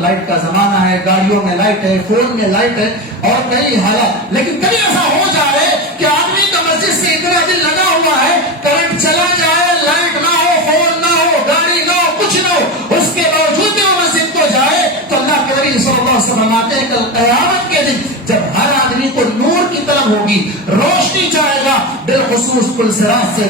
لائٹ کا زمانہ ہے، گاڑیوں میں لائٹ ہے، فون میں لائٹ ہے اور کئی حالات، لیکن کبھی ایسا ہو جائے کہ آدمی کا مسجد سے اتنا دل لگا ہوا ہے، کرنٹ چلا جائے، لائٹ نہ ہو، فون نہ ہو، گاڑی نہ ہو، کچھ نہ ہو، اس کے باوجود بھی وہ مسجد کو جائے تو اللہ کے نبی صلی اللہ علیہ وسلم فرماتے ہیں کل قیامت کے دن جب ہر آدمی کو نور کی طلب ہوگی، روشنی چاہے گا، بالخصوص پلسرات سے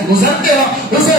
گزرتے وقت اسے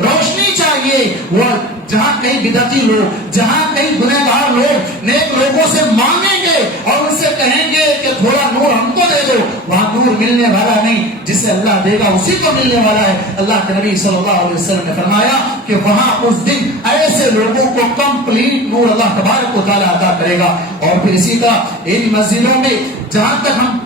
روشنی چاہیے۔ وہ جہاں کہیں بدعتی لوگ، جہاں کہیں گنہگار لوگ نیک لوگوں سے مانگیں گے اور ان سے کہیں گے کہ تھوڑا نور ہم کو دے دو، وہاں نور کو ملنے والا نہیں، جسے اللہ دے گا اسی کو ملنے والا ہے۔ اللہ کے نبی صلی اللہ علیہ وسلم نے فرمایا کہ وہاں اس دن ایسے لوگوں کو کمپلیٹ نور اللہ تبارک و تعالیٰ عطا کرے گا۔ اور پھر اسی طرح ان مسجدوں میں جہاں تک ہم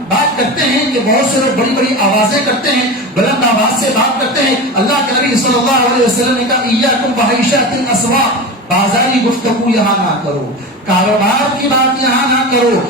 بات کرتے ہیں کہ بہت سے لوگ بڑی بڑی آوازیں کرتے ہیں، بلند آواز سے بات کرتے ہیں، اللہ کے نبی صلی اللہ علیہ وسلم نے کہا ایاکم وحیشات الاسواق، بازاری گفتگو یہاں نہ کرو، کاروبار کی بات یہاں نہ کرو،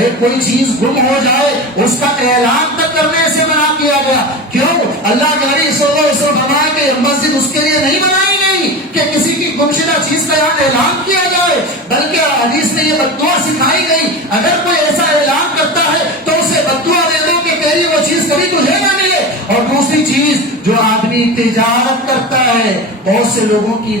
کوئی چیز گم ہو جائے اس کا اعلان تک کرنے سے منع کیا گیا۔ کیوں؟ اللہ کے نبی صلی اللہ علیہ وسلم فرمایا کہ مسجد اس کے لیے نہیں بنائی گئی کہ کسی کی گمشدہ چیز کا یہاں اعلان کیا جائے، بلکہ حدیث میں یہ بددعا سکھائی گئی، اگر کوئی ایسا اعلان کرتا ہے تو اسے بددعا دے دو کہ تیری وہ چیز کبھی تجھے نہ ملے۔ اور دوسری چیز، جو آدمی تجارت کرتا ہے، بہت سے لوگوں کی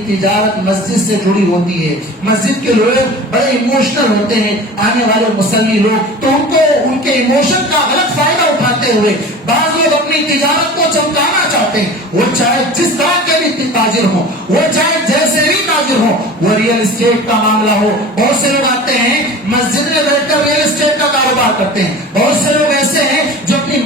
تجارت مسجد سے جڑی ہوتی ہے، مسجد کے لوگ بڑے ایموشنل ہوتے ہیں، آنے والے مسلمان لوگ تو ان کو ان کے ایموشن کا غلط فائدہ اٹھاتے ہوئے بعض لوگ اپنی تجارت کو چمکانا چاہتے ہیں، وہ چاہے جس طرح کے بھی تاجر ہوں، وہ چاہے جیسے بھی تاجر ہوں، وہ ریئل اسٹیٹ کا معاملہ ہو، بہت سے لوگ آتے ہیں مسجد میں بیٹھ کر ریئل اسٹیٹ کا کاروبار کرتے ہیں، بہت سے لوگ ایسے ہیں جو اپنی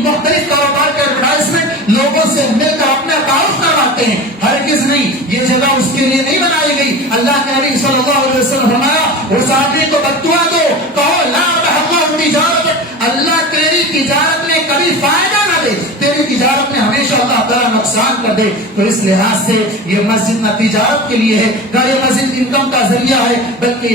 مختلف کاروبار کے ایڈورٹائزمنٹ لوگوں سے مل کر اپنا تعارف کرواتے ہیں۔ ہرگز نہیں، یہ جگہ اس کے لیے نہیں بنائی گئی۔ اللہ کے نبی صلی اللہ علیہ وسلم فرمایا اس آدمی کو بددعا دو، کہو لا اللہ تجارت، اللہ تیری تجارت میں کبھی فائدہ نہ دے، تیری تجارت میں ہمیشہ اللہ تعالیٰ نقصان کر دے۔ تو اس لحاظ سے یہ مسجد نہ تجارت کے لیے ہے، نہ یہ مسجد انکم کا ذریعہ ہے، بلکہ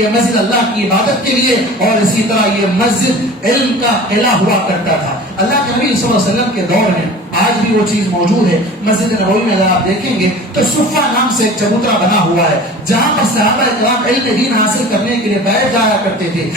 یہ مسجد اللہ کی عبادت کے لیے، اور اسی طرح یہ مسجد علم کا قلعہ ہوا کرتا تھا۔ اللہ کے نبی صلی اللہ علیہ وسلم کے دور میں آج بھی وہ چیز موجود ہے۔ مسجد نبوی میں اگر آپ دیکھیں گے تو صفہ نام سے ایک چبوترا بنا ہوا ہے، جہاں پر صحابہ کرام علم دین حاصل کرنے کے لیے بیٹھ جایا کرتے تھے۔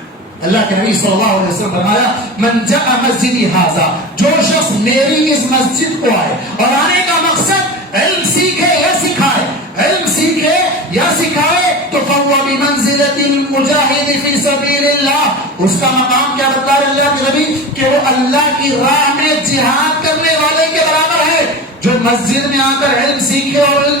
اللہ کے نبی صلی اللہ علیہ وسلم فرمایا من جاء مسجدی ھذا، جو شخص میری اس مسجد کو آئے اور آنے کا مقصد علم سیکھے یا سکھائے، علم سیکھے یا سکھائے، تو فهو بمنزلة المجاہد فی سبیل اللہ، اس کا مقام کیا بتا رہے اللہ کے نبی کہ وہ اللہ کی راہ میں جہاد کرنے والے کے برابر ہے۔ جو مسجد میں آ کر علم سیکھے اور علم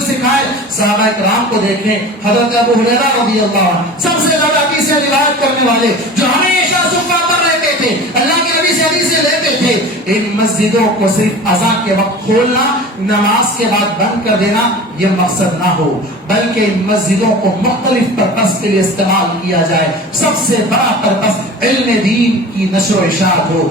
سکھائے، صحابہ کرام کو دیکھیں، حضرت ابو ہریرہ رضی اللہ عنہ سب سے زیادہ حدیثیں روایت کرنے والے، جو ہمیشہ صفہ پر رہتے تھے، اللہ کے نبی سے حدیثیں لیتے تھے، ان مسجدوں کو صرف اذان کے وقت کھولنا، نماز کے بعد بند کر دینا یہ مقصد نہ ہو، بلکہ ان مسجدوں کو مختلف پرپس کے لیے استعمال کیا جائے۔ سب سے بڑا پرپس علم دین کی نشر و اشاعت ہو،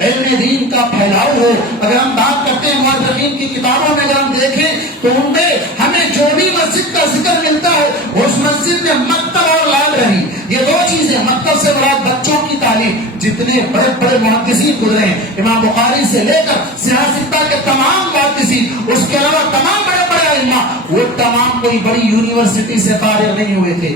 علم دین کا پھیلاؤ ہو۔ اگر ہم بات کرتے ہیں مورخین کی کتابوں میں اگر ہم دیکھیں تو ان میں ہمیں جو بھی مسجد کا ذکر ملتا ہے اس مسجد میں مکتب اور لائبریری، یہ دو چیزیں، مکتب سے مراد بچوں کی تعلیم، جتنے بڑے بڑے محدثین گزرے ہیں، امام بخاری سے لے کر سیاستہ کے تمام محدثین، اس کے علاوہ تمام بڑے بڑے ائمہ، وہ تمام کوئی بڑی یونیورسٹی سے فارغ نہیں ہوئے تھے،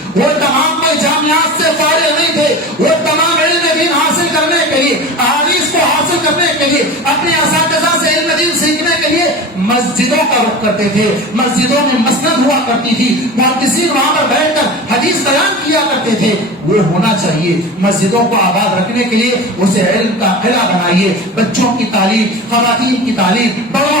وہ تمام کوئی جامعات سے فارغ نہیں تھے، وہ تمام علم دین حاصل کرنے کے لیے، احادیث کو حاصل کرنے کے لیے، اپنے اساتذہ سے علم دین سیکھنے کے لیے مسجدوں کا رخ کرتے تھے۔ مسجدوں میں مسند ہوا کرتی تھی، محدثین وہاں پر بیٹھ کر حدیث بیان کیا کرتے تھے، وہ ہونا چاہیے۔ مسجدوں کو آباد رکھنے کے لیے اسے علم کا قلعہ بنائیے، بچوں کی تعلیم، خواتین کی تعلیم، بڑوں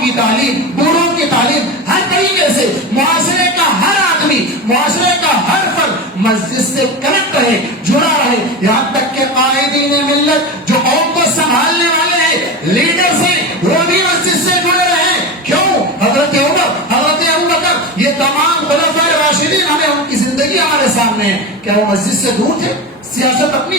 کی تعلیم، بوڑھوں کی تعلیم، ہر طریقے سے معاشرے کا ہر آدمی، معاشرے کا ہر فرد مسجد سے کنیکٹ رہے، جڑا رہے، یہاں تک کہ قائدین ملت جو قوم کو سنبھالنے والے ہیں، لیڈرز ہیں، وہ بھی مسجد سے جڑے رہے۔ کیوں؟ حضرت عمر، حضرت ابوبکر، یہ تمام خلفائے راشدین، ہمیں ان کی زندگی ہمارے سامنے ہے، کیا وہ مسجد سے دور تھے؟ سیاست اپنی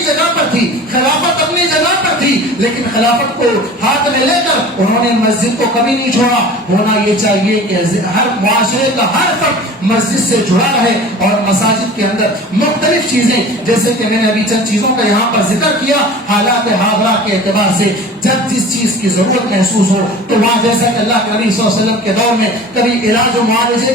جگہ پر تھی، خلافت اپنی جگہ پر تھی، لیکن خلافت کو ہاتھ میں لے کر انہوں نے مسجد کو کبھی نہیں چھوڑا۔ ہونا یہ چاہیے کہ ہر معاشرے کا ہر فرد مسجد سے جڑا رہے، اور مساجد کے اندر مختلف چیزیں، جیسے کہ میں نے ابھی چند چیزوں کا یہاں پر ذکر کیا، حالات حاضرہ کے اعتبار سے جب جس چیز کی ضرورت محسوس ہو تو وہاں، جیسا کہ اللہ کے نبی صلی اللہ علیہ وسلم کے دور میں کبھی علاج و معالجے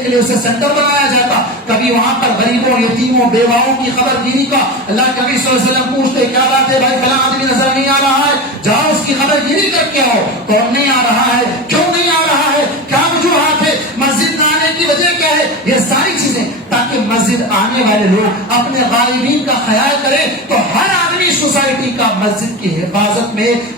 کے لیے اسے سینٹر بنایا جاتا، کبھی وہاں پر غریبوں، یتیموں، بیواؤں کی خبر گیری کا اللہ کے نبی صلی اللہ علیہ وسلم پوچھتے کیا بات ہے بھائی، فلاں آدمی نظر نہیں آ رہا ہے، جاؤ اس کی خبر گیری کر کے آؤ، کون نہیں آ رہا ہے، کیوں نہیں آ رہا ہے، کیا وجوہات ہے، مسجد نہ آنے کی وجہ کیا ہے، یہ ساری چیزیں، تاکہ مسجد آنے والے لوگ اپنے غائبین کا خیال کریں تو ہر آدمی سوسائٹی کا مسجد کی حفاظت میں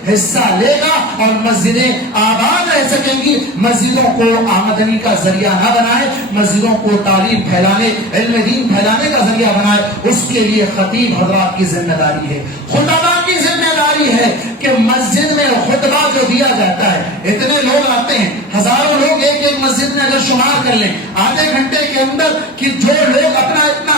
حصہ لے گا اور مسجدیں آباد رہ سکیں گی۔ مسجدوں کو آمدنی کا ذریعہ نہ بنائے، مسجدوں کو تعلیم پھیلانے، علم دین پھیلانے کا ذریعہ بنائے، اس کے لیے خطیب حضرات کی ذمہ داری ہے، خطبہ کی ذمہ داری ہے کہ مسجد میں خطبہ جو جو دیا جاتا ہے، اتنے لوگ آتے ہیں، ہزاروں لوگ ایک مسجد میں اگر شمار کر لیں آدھے گھنٹے کے اندر کہ جو لوگ اپنا اتنا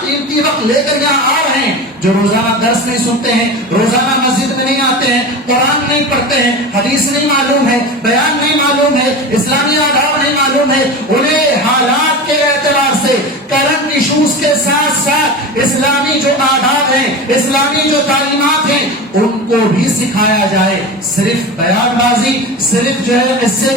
قیمتی وقت لے کر یہاں آ رہے ہیں، جو روزانہ درس نہیں سنتے ہیں، روزانہ مسجد میں نہیں آتے ہیں، قرآن نہیں پڑھتے ہیں، حدیث نہیں معلوم ہے، بیان نہیں معلوم ہے، اسلامی آداب نہیں معلوم ہے، انہیں حالات کے اعتبار سے کرنٹ ایشوز کے ساتھ ساتھ اسلامی جو آداب ہیں، اسلامی جو تعلیمات ہیں، ان کو بھی سکھایا جائے۔ صرف بیان بازی، صرف جو ہے قصے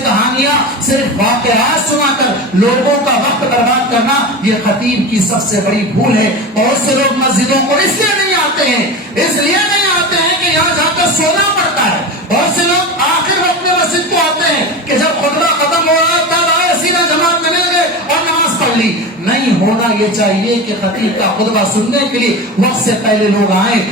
کہانیاں، صرف واقعات سنا کر لوگوں کا وقت برباد کرنا، یہ خطیب کی سب سے بڑی بھول ہے۔ بہت سے لوگ مسجدوں کو اس لیے نہیں آتے ہیں، اس لیے نہیں آتے ہیں کہ یہاں جا کر سونا پڑتا ہے۔ بہت سے لوگ آخر وقت میں مسجد کو آتے ہیں کہ جب خطبہ ختم ہو رہا تب آئے، سیدھا جماعت میں مل گئے اور نماز پڑھ لی۔ نہیں ہونا یہ چاہیے کہ خطیب کا خطبہ سننے کے لیے وقت سے پہلے لوگ آئیں،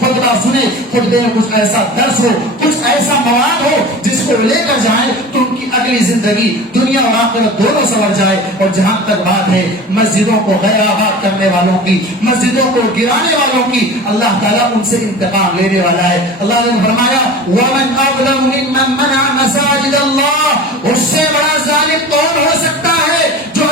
خطبہ سنیں، خطبے میں کچھ ایسا درس ہو، کچھ ایسا مواد ہو جس کو لے کر جائیں تو ان کی اگلی زندگی دنیا اور آخرت دونوں سنور جائے۔ اور جہاں تک بات ہے مسجدوں کو غیر آباد کرنے والوں کی، مسجدوں کو گرانے والوں کی، اللہ تعالیٰ ان سے انتقام لینے والا ہے۔ اللہ نے فرمایا وَمَنْ أَظْلَمُ مِمَّنْ مَنَعَ مَسَاجِدَ اللَّهِ، اس سے بڑا ظالم کون ہو سکتا ہے جو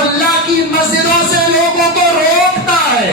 اللہ کی مسجدوں سے لوگوں کو روکتا ہے۔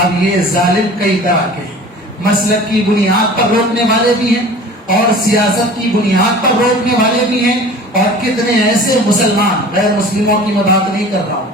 اب یہ ظالم کئی طرح کے ہیں، مسلک کی بنیاد پر روکنے والے بھی ہیں اور سیاست کی بنیاد پر روکنے والے بھی ہیں، اور کتنے ایسے مسلمان، غیر مسلموں کی میں بات نہیں کر رہا ہوں،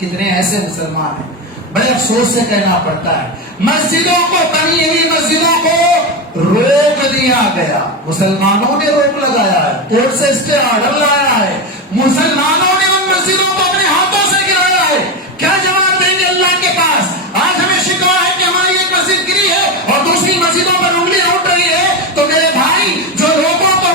کتنے ایسے مسلمان ہیں، بڑے افسوس سے کہنا پڑتا ہے، مسجدوں کو، بنی ہوئی مسجدوں کو روک دیا گیا، مسلمانوں نے روک لگایا ہے، کورٹ سے اسٹے آرڈر لایا ہے، مسلمانوں نے ان مسجدوں کو اپنے ہاتھوں سے گرایا ہے۔ کیا جواب دیں گے اللہ کے پاس؟ آج ہمیں شکوہ ہے کہ ہماری ایک مسجد گری ہے اور دوسری مسجدوں پر انگلیاں اٹھ رہی ہے، تو میرے بھائی جو لوگوں کو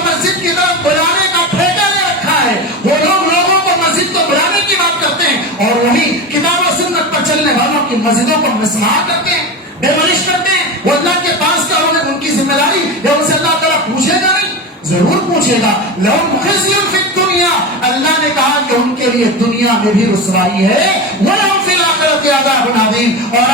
مسجد کی طرف بلانے کا ٹھیکہ لے رکھا ہے، وہ لوگ لوگوں کو مسجد کو بلانے کی بات کرتے ہیں اور وہی کتاب و سنت پر چلنے والوں کی مسجدوں کو مسمار کرتے ہیں، ڈیمولش کرتے ہیں۔ وہ اللہ کے پاس کا ان کی ذمہ داری یا ان سے اللہ تعالیٰ پوچھے گا؟ نہیں، ضرور پوچھے گا۔ لَهُمْ خِزْيٌ فِي الدُّنْيَا، اللہ نے کہا کہ ان کے لیے دنیا میں بھی رسوائی ہے، وَلَهُمْ فِي الْآخِرَةِ عَذَابٌ عَظِيمٌ، اور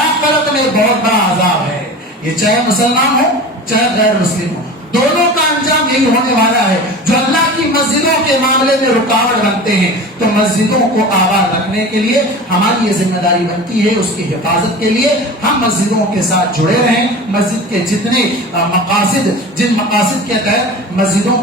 آخرت میں بہت بڑا عذاب ہے۔ یہ چاہے مسلمان ہو چاہے غیر مسلم ہو، دونوں کا انجام یہی ہونے والا ہے۔ جو اللہ کی مسجدوں کے معاملے میں رکاوٹ بنتے ہیں، تو مسجدوں کو آباد رکھنے کے لیے ہماری یہ ذمہ داری بنتی ہے، اس کی حفاظت کے لیے ہم مسجدوں کے ساتھ جڑے رہیں۔ مسجد کے جتنے مقاصد، جن مقاصد کے تحت مسجدوں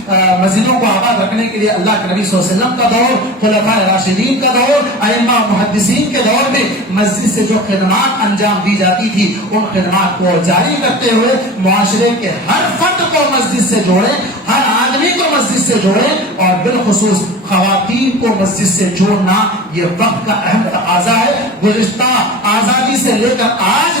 کو آباد رکھنے کے لیے اللہ کے نبی صلی اللہ علیہ وسلم کا دور، خلفائے راشدین کا دور، ائمہ محدثین کے دور میں مسجد سے جو خدمات انجام دی جاتی تھی، ان خدمات کو جاری کرتے ہوئے معاشرے کے ہر فرد کو مسجد سے جوڑیں، ہر آدمی کو مسجد سے جوڑیں، اور بالخصوص خواتین کو مسجد سے جوڑنا یہ وقت کا اہم تقاضا ہے۔ گزشتہ آزادی سے لے کر آج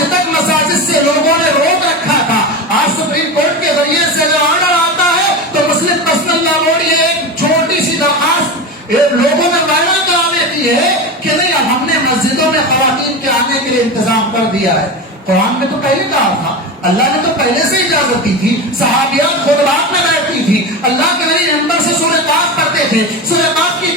تک مساجد سے لوگوں نے روک رکھا تھا۔ آج سپریم کورٹ کے ذریعے سے جو آرڈر آتا ہے تو مسلم پرسنل لا بورڈ یہ ایک چھوٹی سی درخواست لوگوں میں وائرل کرا دیتی ہے کہ نہیں، اب ہم نے مسجدوں میں خواتین کے آنے کے لیے انتظام کر دیا ہے۔ قرآن میں تو پہلے کہا تھا، اللہ نے تو پہلے سے اجازت دی تھی، صحابیات خطبات میں بیٹھتی تھی، اللہ کے نبی منبر سے سورہ قاف پڑھتے تھے، سورہ قاف کی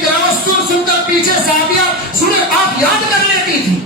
تلاوت سن کر پیچھے صحابیات سورہ قاف یاد کر لیتی تھی۔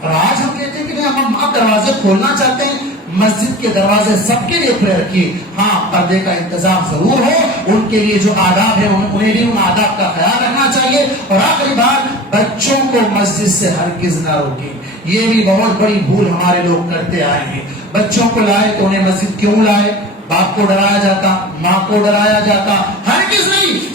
اور آج ہم کہتے ہیں کہ نہیں، ہم آپ دروازے کھولنا چاہتے ہیں، مسجد کے دروازے سب کے لیے کھلے رکھیے، ہاں پردے کا انتظام ضرور ہو، ان کے لیے جو آداب ہیں انہیں بھی ان آداب کا خیال رکھنا چاہیے۔ اور آخری بات، بچوں کو مسجد سے ہرگز نہ روکیں، یہ بھی بہت بڑی بھول ہمارے لوگ کرتے آئے ہیں۔ بچوں کو لائے تو انہیں مسجد کیوں لائے؟ باپ کو ڈرایا جاتا، ماں کو ڈرایا جاتا؟ ہرگز نہیں۔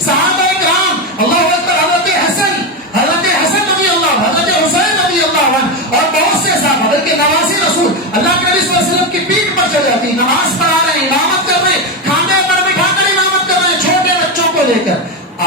صحابہ کرام، اللہ اکبر، حضرت حسن رضی اللہ عنہ، حضرت حسین رضی اللہ عنہ اور بہت سے صحابہ، بلکہ نواسی رسول اللہ کے نبی صلی اللہ علیہ وسلم کی پیٹھ پر چڑھ جاتی، نماز پڑھا رہے ہیں، امامت کر رہے ہیں، کھانے پر بٹھا کر امامت کر رہے ہیں، چھوٹے بچوں کو لے کر۔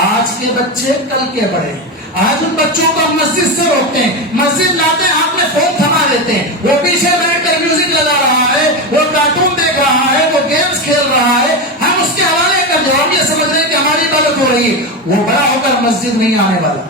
آج کے بچے کل کے بڑے ہیں، آج ان بچوں کو مسجد سے روکتے ہیں، مسجد لاتے ہیں ہاتھ میں فون تھما لیتے ہیں، وہ پیچھے بیٹھ کر میوزک لگا رہا ہے، وہ کارٹون دیکھ رہا ہے، وہ گیمز کھیل رہا ہے، ہم اس کے حوالے کر دیں، ہم یہ سمجھ رہے ہیں کہ ہماری عبادت ہو رہی ہے۔ وہ بڑا ہو کر مسجد نہیں آنے والا،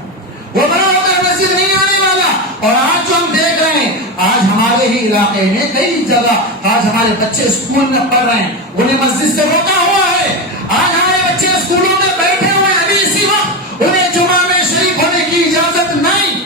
وہ بڑا ہو کر مسجد نہیں آنے والا۔ اور آج جو ہم دیکھ رہے ہیں، آج ہمارے ہی علاقے میں کئی جگہ آج ہمارے بچے اسکول میں پڑھ رہے ہیں، انہیں مسجد سے روکا ہوا ہے۔ آج ہمارے بچے اسکولوں میں بیٹھے ہوئے ہیں، ابھی اسی وقت انہیں جمعہ میں شریک ہونے کی اجازت نہیں۔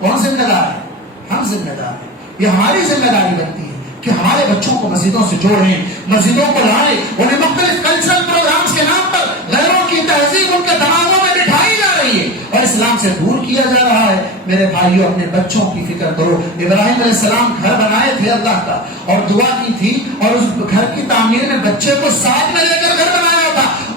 کون ذمہ دار ہے؟ ہم ذمہ دار ہیں۔ یہ ہماری ذمہ داری بنتی ہے کہ ہمارے بچوں کو مسجدوں سے جوڑیں، مسجدوں کو لائیں، انہیں مختلف کلچرل پروگرامز کے نام پر غیروں کی تہذیب ان کے دماغوں میں بٹھائی جا رہی ہے اور اسلام سے دور کیا جا رہا ہے۔ میرے بھائیوں، اپنے بچوں کی فکر کرو۔ ابراہیم علیہ السلام گھر بنائے تھے اللہ کا اور دعا کی تھی، اور اس گھر کی تعمیر میں بچے کو ساتھ میں لے کر گھر بنایا تھا،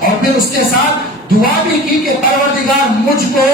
اور پھر اس کے ساتھ دعا بھی کی کہ پروردگار مجھ کو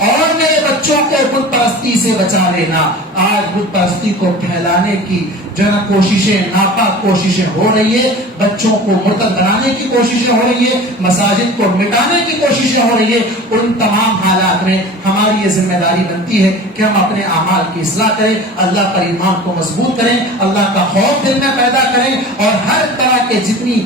اور میرے بچوں کو بت پرستی سے بچا لینا۔ آج بت پرستی کو پھیلانے کی جو ہے کوششیں، ناپاک کوششیں ہو رہی ہے، بچوں کو مرتد بنانے کی کوششیں ہو رہی ہے، مساجد کو مٹانے کی کوششیں ہو رہی ہے۔ ان تمام حالات میں ہماری یہ ذمہ داری بنتی ہے کہ ہم اپنے اعمال کی اصلاح کریں، اللہ پر ایمان کو مضبوط کریں، اللہ کا خوف دل میں پیدا کریں، اور ہر طرح کے جتنی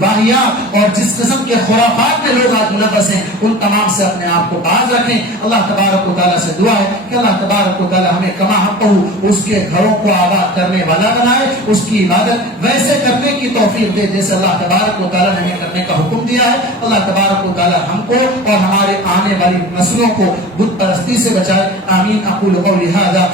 واہیات اور جس قسم کے خرافات میں لوگ آج ملوث ہیں ان تمام سے اپنے آپ کو باز رکھیں۔ اللہ تبارک و تعالیٰ سے دعا ہے کہ اللہ تبارک و تعالیٰ ہمیں کما حقہ اس کے گھروں کو آباد کرنے والا بنائے، اس کی عبادت ویسے کرنے کی توفیق دے جیسے اللہ تبارک و تعالیٰ نے ہمیں کرنے کا حکم دیا ہے۔ اللہ تبارک و تعالیٰ ہم کو اور ہمارے آنے والی نسلوں کو بت پرستی سے بچائے۔ آمین۔ اقول قولی ھذا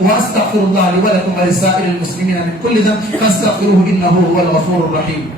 واستغفر اللہ لی ولکم ولسائر المسلمین من کل ذنب فاستغفروہ انہ هو الغفور الرحیم۔